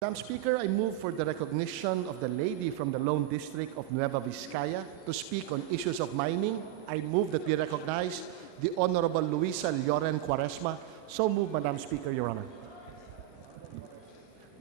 Madam Speaker, I move for the recognition of the lady from the Lone District of Nueva Vizcaya to speak on issues of mining. I move that we recognize the Honorable Luisa Cuaresma. So move, Madam Speaker, Your Honor.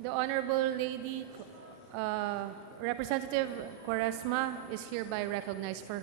The Honorable Lady Representative Cuaresma is hereby recognized for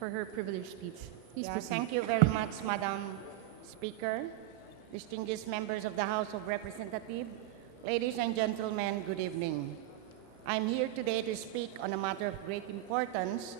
her privileged speech. Please proceed. Thank you very much, Madam Speaker, distinguished members of the House of Representatives, ladies and gentlemen, good evening. I'm here today to speak on a matter of great importance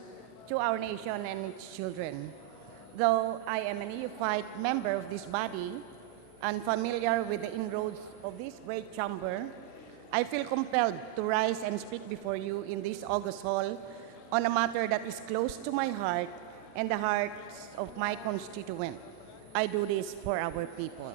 to our nation and its children. Though I am a neophyte member of this body and familiar with the inroads of this great chamber, I feel compelled to rise and speak before you in this august hall on a matter that is close to my heart and the hearts of my constituent. I do this for our people.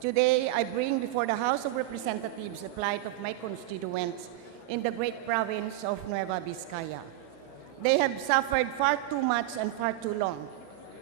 Today, I bring before the House of Representatives the plight of my constituents in the great province of Nueva Vizcaya. They have suffered far too much and far too long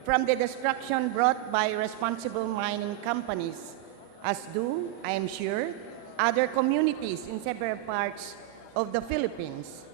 from the destruction brought by responsible mining companies, as do, I am sure, other communities in several parts of the Philippines.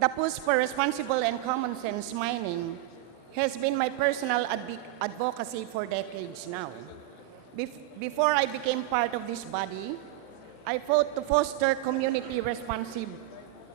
The push for responsible and common sense mining has been my personal advocacy for decades now. Before I became part of this body, I fought to foster community-responsive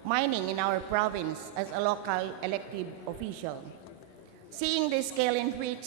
mining in our province as a local elected official. Seeing the scale in which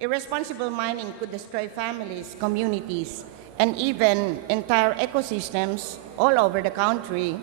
irresponsible mining could destroy families, communities, and even entire ecosystems all over the country,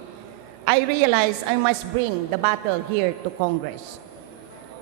I realized I must bring the battle here to Congress.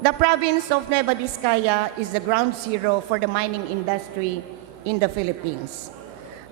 The province of Nueva Vizcaya is the ground zero for the mining industry in the Philippines.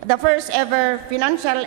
The first ever Financial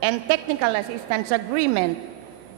and Technical Assistance Agreement,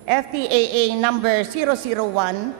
FTAA number 001,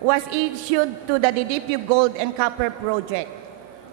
was issued to the DDPU Gold and Copper Project,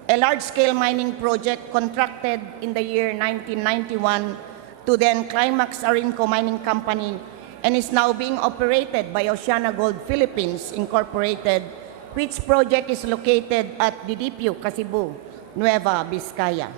a large-scale mining project contracted in the year 1991 to then Climax Arinco Mining Company and is now being operated by Oceana Gold Philippines Incorporated, which project is located at DDPU, Cebu, Nueva Vizcaya.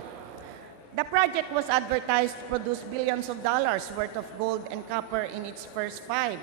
The project was advertised to produce billions of dollars worth of gold and copper in its first 5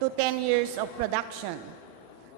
to 10 years of production.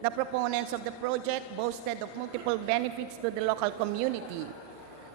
The proponents of the project boasted of multiple benefits to the local community.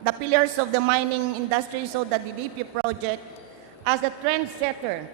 The pillars of the mining industry saw the DDP project as a trendsetter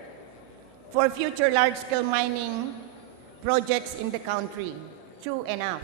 for future large-scale mining projects in the country. True enough,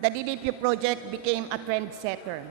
the DDP project became a trendsetter,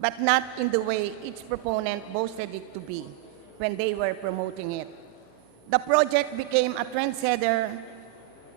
but not in the way its proponent boasted it to be when they were promoting it. The project became a trendsetter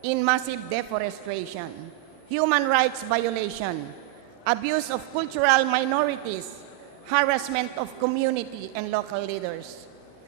in massive deforestation, human rights violation, abuse of cultural minorities, harassment of community and local leaders,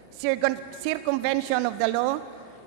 circumvention of the law,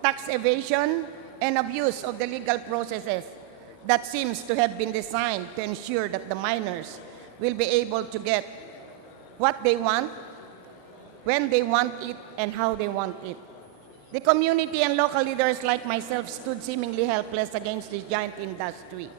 tax evasion, and abuse of the legal processes that seems to have been designed to ensure that the miners will be able to get what they want, when they want it, and how they want it. The community and local leaders like myself stood seemingly helpless against this giant industry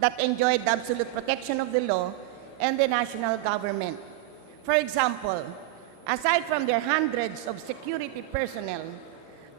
that enjoyed the absolute protection of the law and the national government. For example, aside from their hundreds of security personnel,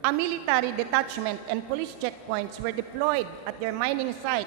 a military detachment and police checkpoints were deployed at their mining site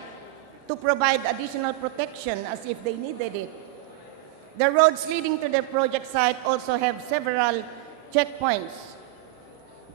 to provide additional protection as if they needed it. The roads leading to the project site also have several checkpoints.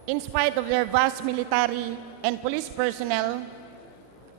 In spite of their vast military and police personnel,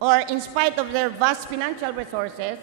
or in spite of their vast financial resources,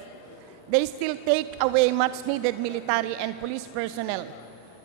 they still take away much-needed military and police personnel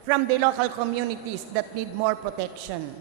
from the local communities that need more protection.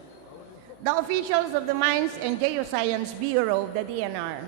The officials of the Mines and Geoscience Bureau of the DNR,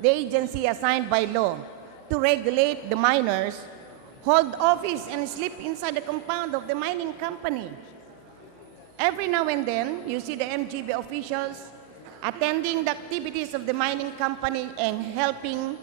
the agency assigned by law to regulate the miners, hold office and sleep inside the compound of the mining company. Every now and then, you see the MGB officials attending the activities of the mining company and helping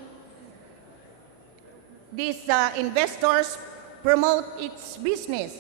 these investors promote its business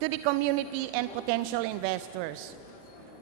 to the community and potential investors.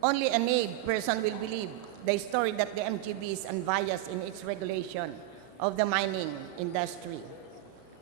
Only a naive person will believe the story that the MGB is unbiased in its regulation of the mining industry.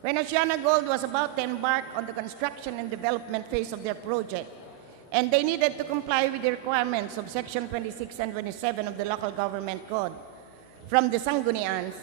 When Oceana Gold was about to embark on the construction and development phase of their project, and they needed to comply with the requirements of Section 26 and 27 of the Local Government Code from the Sanggunians,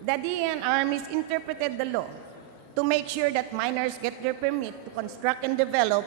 the DNR misinterpreted the law to make sure that minors get their permit to construct and develop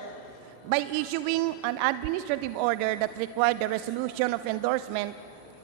by issuing an administrative order that required the resolution of endorsement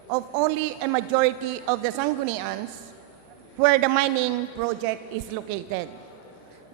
of only a majority of the Sanggunians where the mining project is located.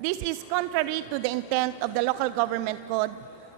This is contrary to the intent of the Local Government Code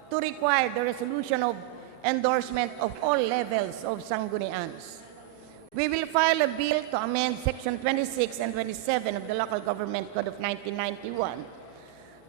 to require the resolution of endorsement of all levels of Sanggunians. We will file a bill to amend Section 26 and 27 of the Local Government Code of 1991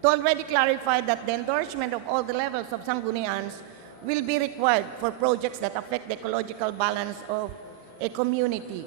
to already clarify that the endorsement of all the levels of Sanggunians will be required for projects that affect the ecological balance of a community.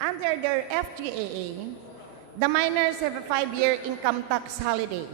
Under their FTAA, the miners have a 5-year income tax holiday,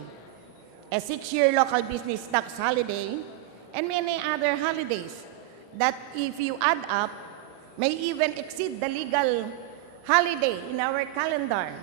a 6-year local business tax holiday, and many other holidays that, if you add up, may even exceed the legal holiday in our calendar.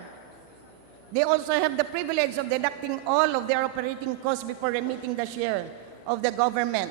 They also have the privilege of deducting all of their operating costs before remitting the share of the government,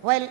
while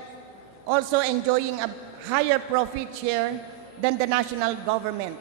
also enjoying a higher profit share than the national government.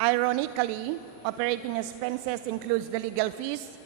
Ironically, operating expenses includes the legal fees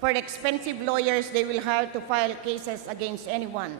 for the expensive lawyers they will hire to file cases against anyone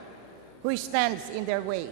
who stands in their way.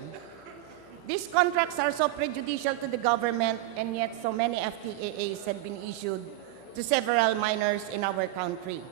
These contracts are so prejudicial to the government, and yet so many FTAAs have been issued to several miners in our country.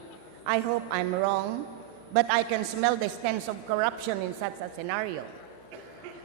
I hope I'm wrong, but I can smell the stench of corruption in such a scenario.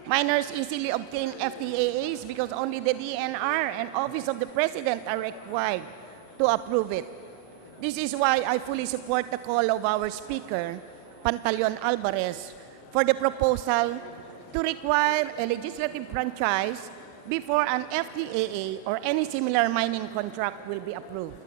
Miners easily obtain FTAAs because only the DNR and Office of the President are required to approve it. This is why I fully support the call of our Speaker, Pantaleon Alvarez, for the proposal to require a legislative franchise before an FTAA or any similar mining contract will be approved.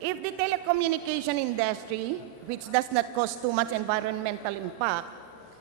If the telecommunication industry, which does not cause too much environmental impact,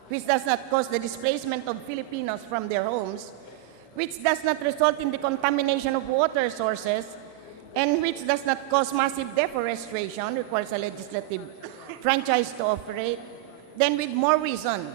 which does not cause the displacement of Filipinos from their homes, which does not result in the contamination of water sources, and which does not cause massive deforestation, requires a legislative franchise to operate, then with more reason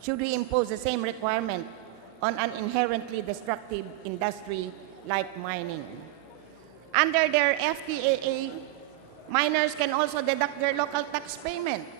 should we impose the same requirement on an inherently destructive industry like mining. Under their FTAA, miners can also deduct their local tax payments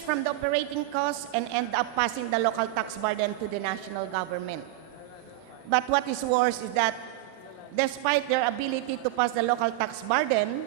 from the operating costs, and end up passing the local tax burden to the national government. But what is worse is that despite their ability to pass the local tax burden,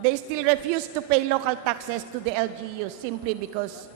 they still refuse to pay local taxes to the LGUs simply because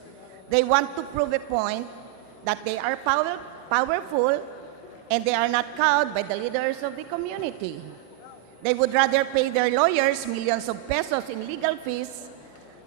they want to prove a point that they are powerful and they are not cowed by the leaders of the community. They would rather pay their lawyers millions of pesos in legal fees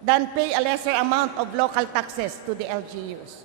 than pay a lesser amount of local taxes to the LGUs.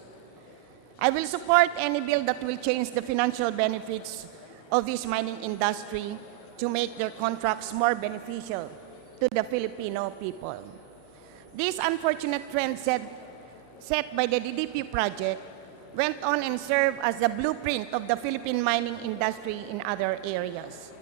I will support any bill that will change the financial benefits of this mining industry to make their contracts more beneficial to the Filipino people. This unfortunate trend set by the DDP project went on and served as the blueprint of the Philippine mining industry in other areas.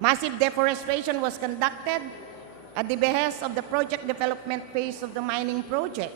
Massive deforestation was conducted at the behest of the project development phase of the mining project.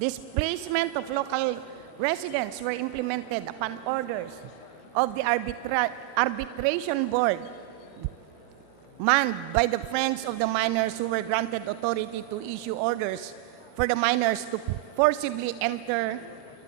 Displacement of local residents were implemented upon orders of the arbitration board manned by the friends of the miners who were granted authority to issue orders for the miners to forcibly enter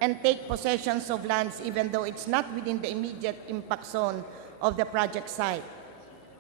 and take possessions of lands even though it's not within the immediate impact zone of the project site.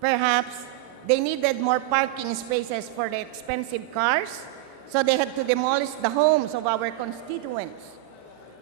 Perhaps they needed more parking spaces for their expensive cars, so they had to demolish the homes of our constituents.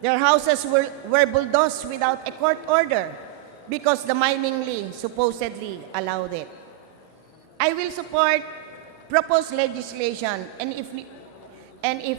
Their houses were bulldozed without a court order because the mining league supposedly allowed it. I will support proposed legislation, and if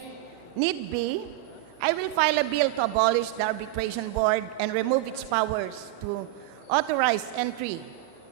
need be, I will file a bill to abolish the arbitration board and remove its powers to authorize entry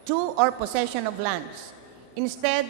to or possession of lands. Instead,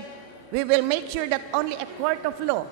we will make sure that only a court of law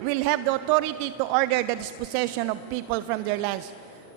will have the authority to order the dispossession of people from their lands,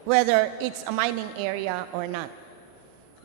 whether it's a mining area or not.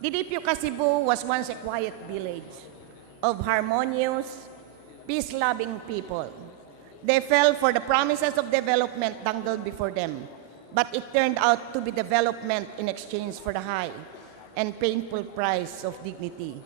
Didipio, Cebu was once a quiet village of harmonious, peace-loving people. They fell for the promises of development dangled before them, but it turned out to be development in exchange for the high and painful price of dignity.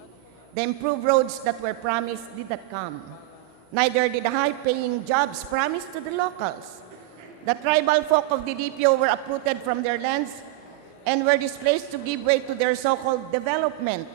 The improved roads that were promised did not come. Neither did the high-paying jobs promised to the locals. The tribal folk of the DPO were uprooted from their lands and were displaced to give way to their so-called development.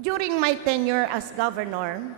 During my tenure as governor,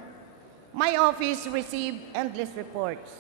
my office received endless reports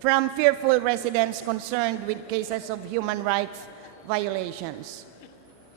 from fearful residents concerned with cases of human rights violations.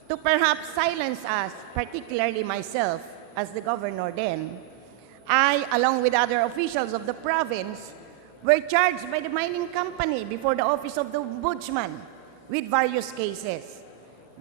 To perhaps silence us, particularly myself as the governor then, I, along with other officials of the province, were charged by the mining company before the office of the ombudsman with various cases.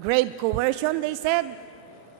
Grave coercion, they said.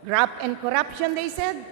Graft and corruption, they said.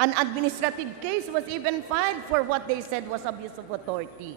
An administrative case was even filed for what they said was abuse of authority,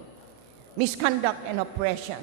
misconduct, and oppression.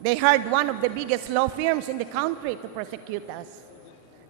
They hired one of the biggest law firms in the country to prosecute us.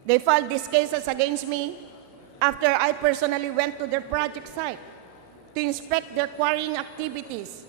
They filed these cases against me after I personally went to their project site to inspect their quarrying activities,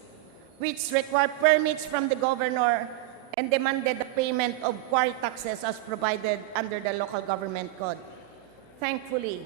which require permits from the governor and demanded the payment of quarry taxes as provided under the local government code. Thankfully,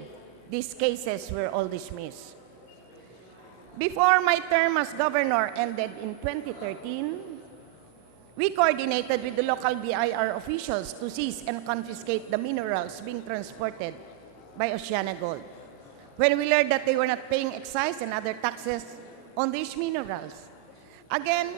these cases were all dismissed. Before my term as governor ended in 2013, we coordinated with the local BIR officials to seize and confiscate the minerals being transported by OceanaGold. When we learned that they were not paying excise and other taxes on these minerals, again,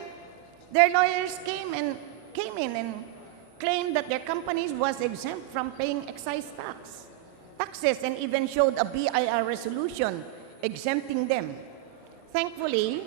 their lawyers came in and claimed that their companies was exempt from paying excise taxes, and even showed a BIR resolution exempting them. Thankfully,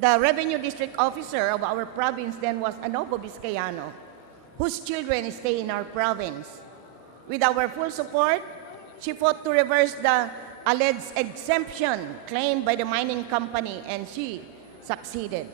the revenue district officer of our province then was a Novo Vizcayano, whose children stay in our province. With our full support, she fought to reverse the alleged exemption claimed by the mining company, and she succeeded.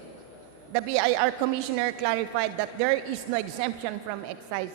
The BIR commissioner clarified that there is no exemption from excise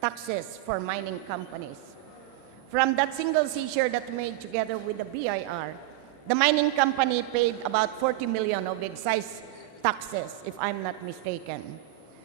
taxes for mining companies. From that single seizure that we made together with the BIR, the mining company paid about 40 million of excise taxes, if I'm not mistaken.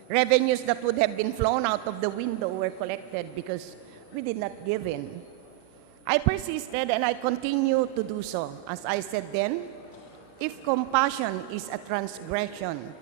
Revenues that would have been flown out of the window were collected because we did not give in. I persisted and I continue to do so. As I said then, if compassion is a transgression,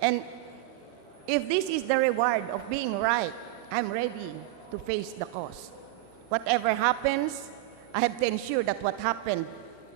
and if this is the reward of being right, I'm ready to face the cost. Whatever happens, I have to ensure that what happened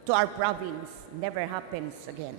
to our province never happens again.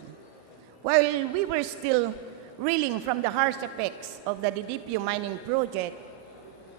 While we were still reeling from the harsh effects of the DDPO mining project,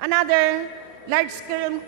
another large-scale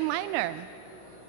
miner,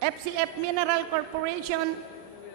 FCF Mineral Corporation,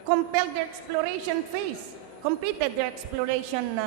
completed their exploration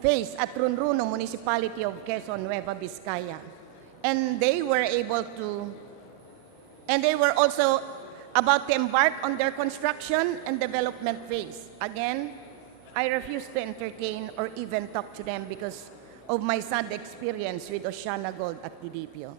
phase at Runruno Municipality of Quezon, Nueva Vizcaya. And they were also about to embark on their construction and development phase. Again, I refuse to entertain or even talk to them because of my sad experience with OceanaGold at DDPO.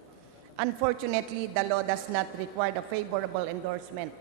Unfortunately, the law does not require the favorable endorsement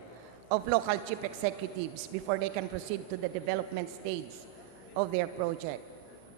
of local chief executives before they can proceed to the development stage of their project.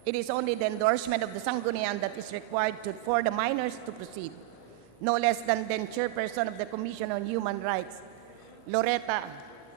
It is only the endorsement of the Sangguniang that is required for the miners to proceed. No less than the chairperson of the Commission on Human Rights, Loretta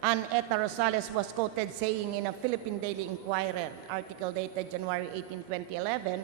Ann Eta Rosales, was quoted saying in a Philippine Daily Inquirer article dated January 18, 2011,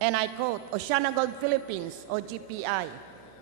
and I quote, "OceanaGold Philippines, o GPI,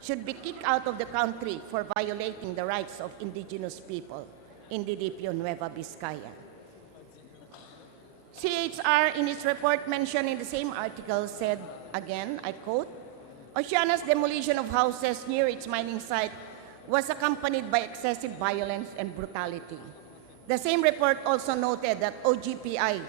should be kicked out of the country for violating the rights of indigenous people in DDPO Nueva Vizcaya." CHR, in its report mentioned in the same article, said, again, I quote, "Oceana's demolition of houses near its mining site was accompanied by excessive violence and brutality." The same report also noted that OGPI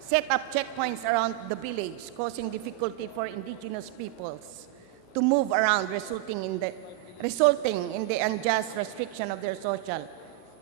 set up checkpoints around the village, causing difficulty for indigenous peoples to move around, resulting in the unjust restriction of their social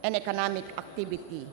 and economic activity.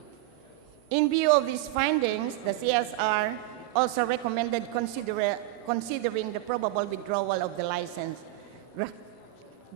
In view of these findings, the CSR also recommended considering the probable withdrawal of the license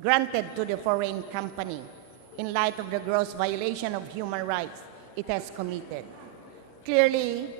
granted to the foreign company in light of the gross violation of human rights it has committed. Clearly,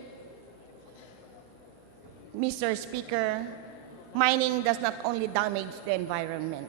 Mr. Speaker, mining does not only damage the environment,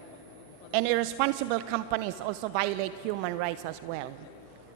and irresponsible companies also violate human rights as well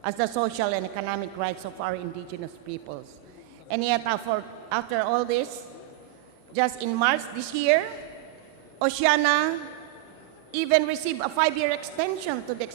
as the social and economic rights of our indigenous peoples. And yet, after all this, just in March this year, Oceana even received a 5-year extension to the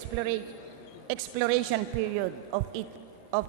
exploration period of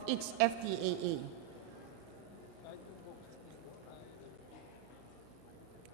its FTAA.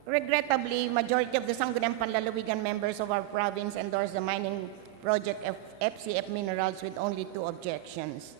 Regrettably, majority of the Sangguniang Panlalawigan members of our province endorsed the mining project of FCF Minerals with only 2 objections.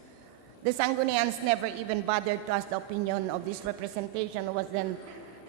The Sanggunians never even bothered to ask the opinion of this representation was then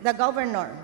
the governor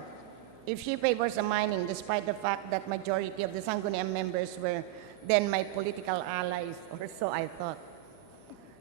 if she favors the mining, despite the fact that majority of the Sangguniang members were then my political allies, or so I thought.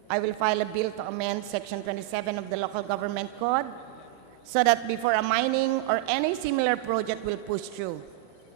I will file a bill to amend Section 27 of the Local Government Code so that before a mining or any similar project will push through,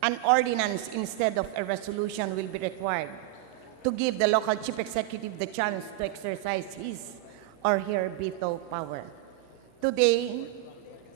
an ordinance instead of a resolution will be required to give the local chief executive the chance to exercise his or her veto power. Today,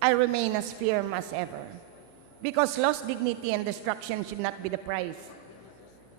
I remain as firm as ever, because lost dignity and destruction should not be the price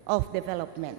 of development.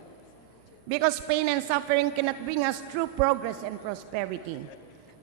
Because pain and suffering cannot bring us true progress and prosperity.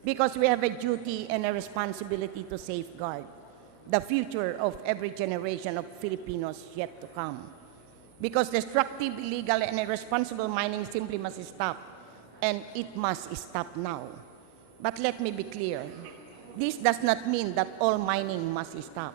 Because we have a duty and a responsibility to safeguard the future of every generation of Filipinos yet to come. Because destructive, illegal, and irresponsible mining simply must stop, and it must stop now. But let me be clear, this does not mean that all mining must stop.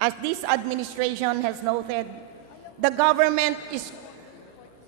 As this administration has noted, the government is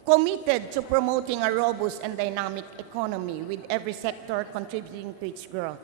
committed to promoting a robust and dynamic economy with every sector contributing to its growth,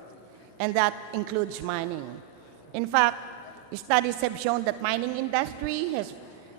and that includes mining. In fact, studies have shown that mining industry has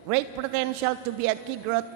great potential to be a key growth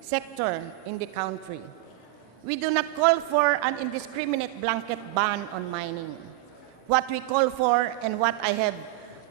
sector in the country. We do not call for an indiscriminate blanket ban on mining. What we call for and what I have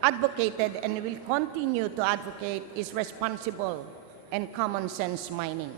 advocated and will continue to advocate is responsible and common sense mining.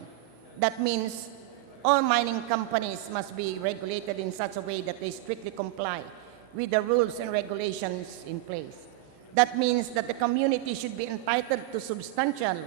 That means all mining companies must be regulated in such a way that they strictly comply with the rules and regulations in place. That means that the community should be entitled to substantial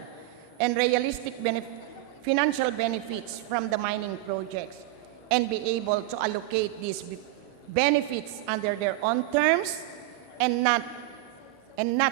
and realistic financial benefits from the mining projects and be able to allocate these benefits under their own terms and not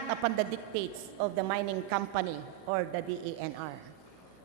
upon the dictates of the mining company or the DENR.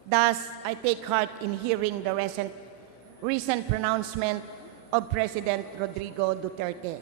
Thus, I take heart in hearing the recent pronouncement of President Rodrigo Duterte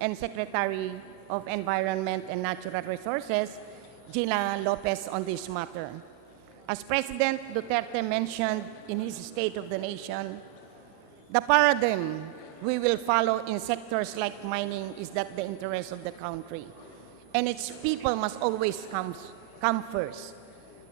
and Secretary of Environment and Natural Resources, Gina Lopez, on this matter. As President Duterte mentioned in his State of the Nation, the paradigm we will follow in sectors like mining is that the interest of the country and its people must always come first.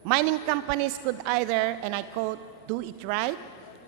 Mining companies could either, and I quote, do it right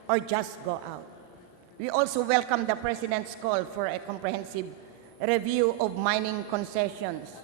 or just go out. We also welcome the President's call for a comprehensive review of mining concessions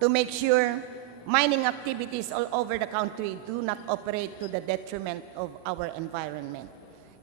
to make sure mining activities all over the country do not operate to the detriment of our environment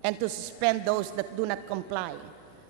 and to suspend those that do not comply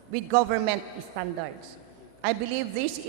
with government standards. I believe these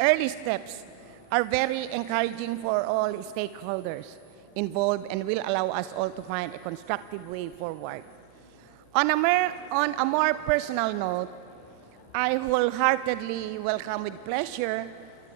early steps are very encouraging for all stakeholders involved and will allow us all to find a constructive way forward. On a more personal note, I wholeheartedly welcome with pleasure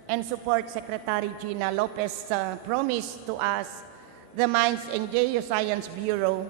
and support Secretary Gina Lopez's promise to us, the Mines and Geoscience Bureau,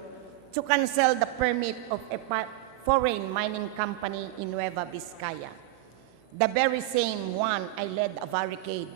to cancel the permit of a foreign mining company in Nueva Vizcaya, the very same one I led a barricade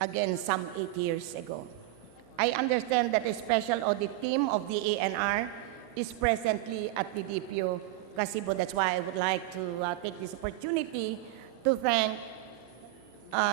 against some 8 years ago. I understand that a special audit team of the ANR is presently at the DPO Kasibo. That's why I would like to take this opportunity to thank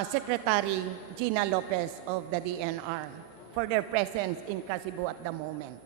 Secretary Gina Lopez of the DNR for their presence in Kasibo at the moment.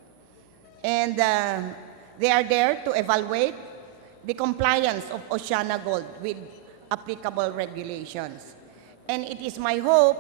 And they are there to evaluate the compliance of Oceana Gold with applicable regulations. And it is my hope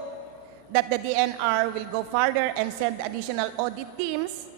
that the DNR will go further and send additional audit teams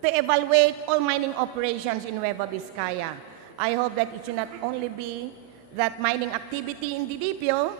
to evaluate all mining operations in Nueva Vizcaya. I hope that it should not only be that mining activity in DDPO,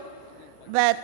but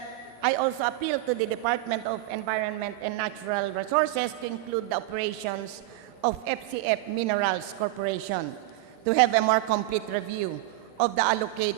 I also appeal to the Department of Environment and Natural Resources to include the operations of FCF Minerals Corporation to have a more complete review of the allocate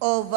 of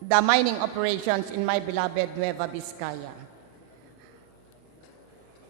the mining operations in my beloved Nueva Vizcaya.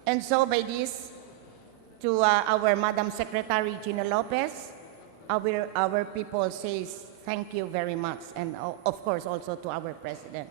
And so by this, to our Madam Secretary Gina Lopez, our people says thank you very much, and of course also to our President.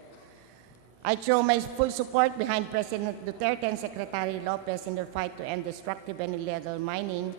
I throw my full support behind President Duterte and Secretary Lopez in their fight to end destructive and illegal mining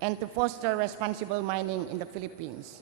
and to foster responsible mining in the Philippines.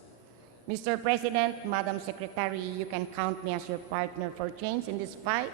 Mr. President, Madam Secretary, you can count me as your partner for change in this fight.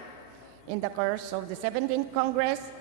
In the course of the 17th Congress,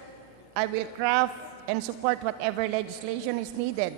I will craft and support whatever legislation is needed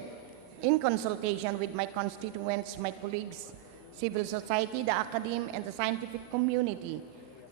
in consultation with my constituents, my colleagues, civil society, the academe, and the scientific community,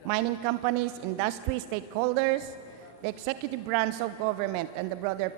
mining companies, industry, stakeholders, the executive branch of government, and the broader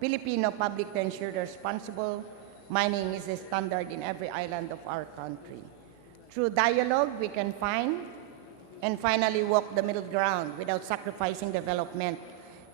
Filipino public to ensure the responsible mining is a standard in every island of our country. Through dialogue, we can find and finally walk the middle ground without sacrificing development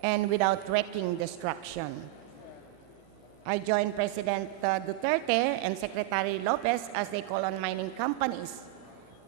and without wrecking destruction. I join President Duterte and Secretary Lopez as they call on mining companies.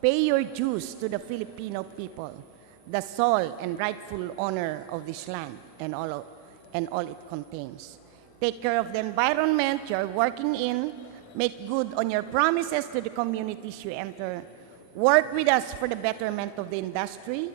Pay your dues to the Filipino people, the sole and rightful owner of this land and all it contains. Take care of the environment you're working in. Make good on your promises to the communities you enter. Work with us for the betterment of the industry,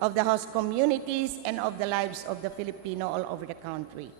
of the host communities, and of the lives of the Filipino all over the country.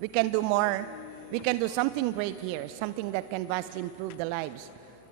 We can do more. We can do something great here, something that can vastly improve the lives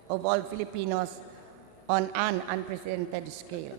of all Filipinos on an unprecedented scale.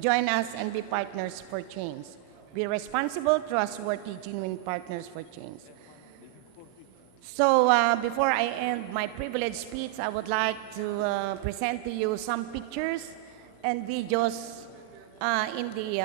Join us and be partners for change. Be responsible, trustworthy, genuine partners for change. So before I end my privileged speech, I would like to present to you some pictures and videos in the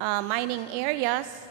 mining areas,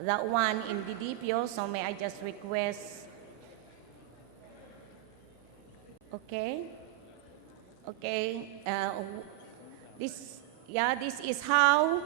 that one in DDPO. So may I just request, okay, this is how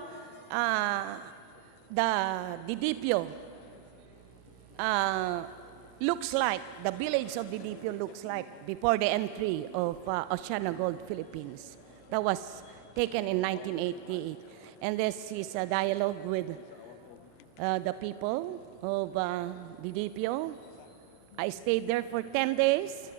the DDPO looks like, the village of DDPO looks like before the entry of Oceana Gold Philippines. That was taken in 1988. And this is a dialogue with the people of DDPO. I stayed there for 10 days.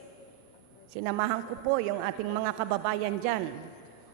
Sinamahan ko po yung ating mga kababayan dyan.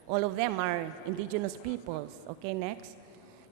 All of them are indigenous peoples. Okay, next.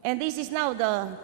And this is now the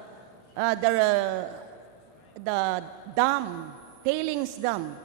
dam, tailings dam,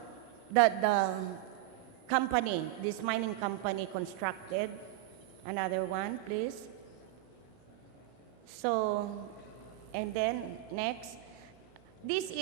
that the company, this mining company constructed. Another one, please. So, and then next, these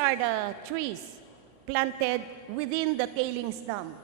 are the trees planted within the tailings dam.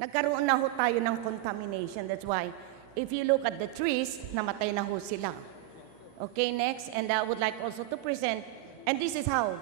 Nagkaroon na ho tayo ng contamination. That's why, if you look at the trees, namatay na ho sila. Okay, next, and I would like also to present, and this is how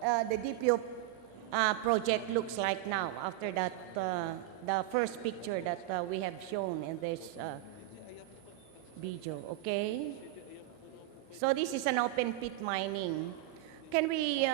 the DPO project looks like now, after that, the first picture that we have shown in this video, okay? So this is an open pit mining. Can we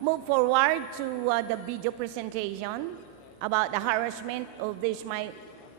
move forward to the video presentation about the harassment of these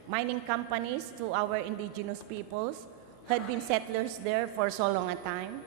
mining companies to our indigenous peoples who had been settlers there for so long a time?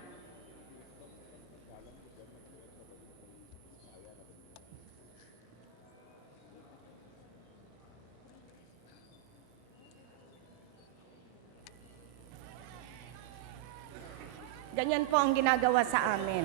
Ganyan po ang ginagawa sa amin.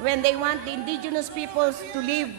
When they want the indigenous peoples to leave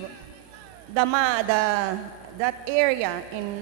that area in,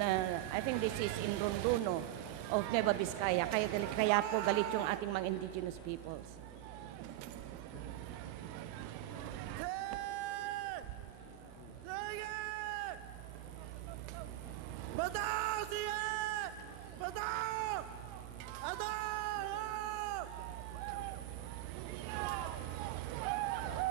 I think this is in Rondono of Nueva Vizcaya. Kaya po galit yung ating mga indigenous peoples.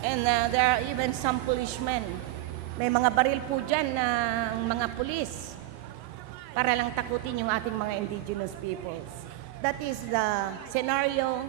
And there are even some policemen. May mga baril po dyan ng mga pulis para lang takutin yung ating mga indigenous peoples. That is the scenario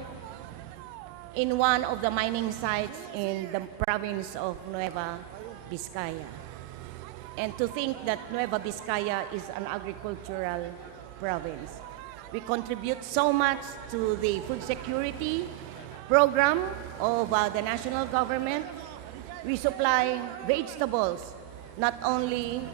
in one of the mining sites in the province of Nueva Vizcaya. And to think that Nueva Vizcaya is an agricultural province. We contribute so much to the food security program of the national government. We supply vegetables, not only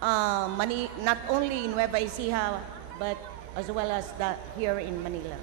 not only in Nueva Ecija, but as well as here in Manila.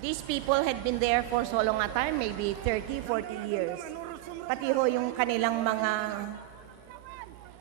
These people had been there for so long a time, maybe 30, 40 years. Pati ho yung kanilang mga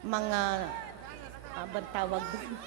bang tawag doon?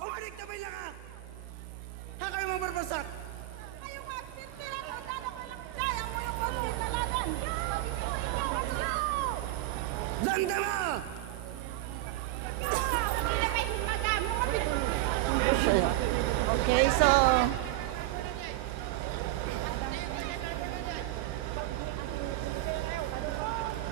Umanik na ba lang ha? Ha kayo mga barbasak? Kayo nga, pintira ko, dala ko lang kaya mo yung pagkintalanan. Landa mo! Okay, so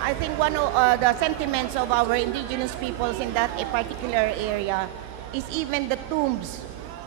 I think one of the sentiments of our indigenous peoples in that a particular area is even the tombs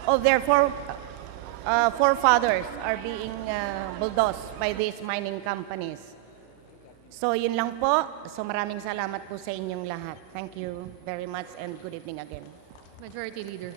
of their forefathers are being bulldozed by these mining companies. So yun lang po. So maraming salamat po sa inyong lahat. Thank you very much and good evening again. Majority Leader.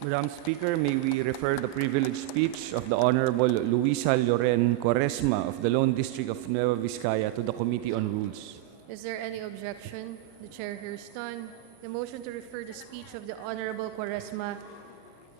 Madam Speaker, may we refer the privileged speech of the Honorable Luisa Cuaresma of the Lone District of Nueva Vizcaya to the Committee on Rules. Is there any objection? The Chair hears none. The motion to refer the speech of the Honorable Cuaresma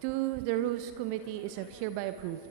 to the Rules Committee is hereby approved.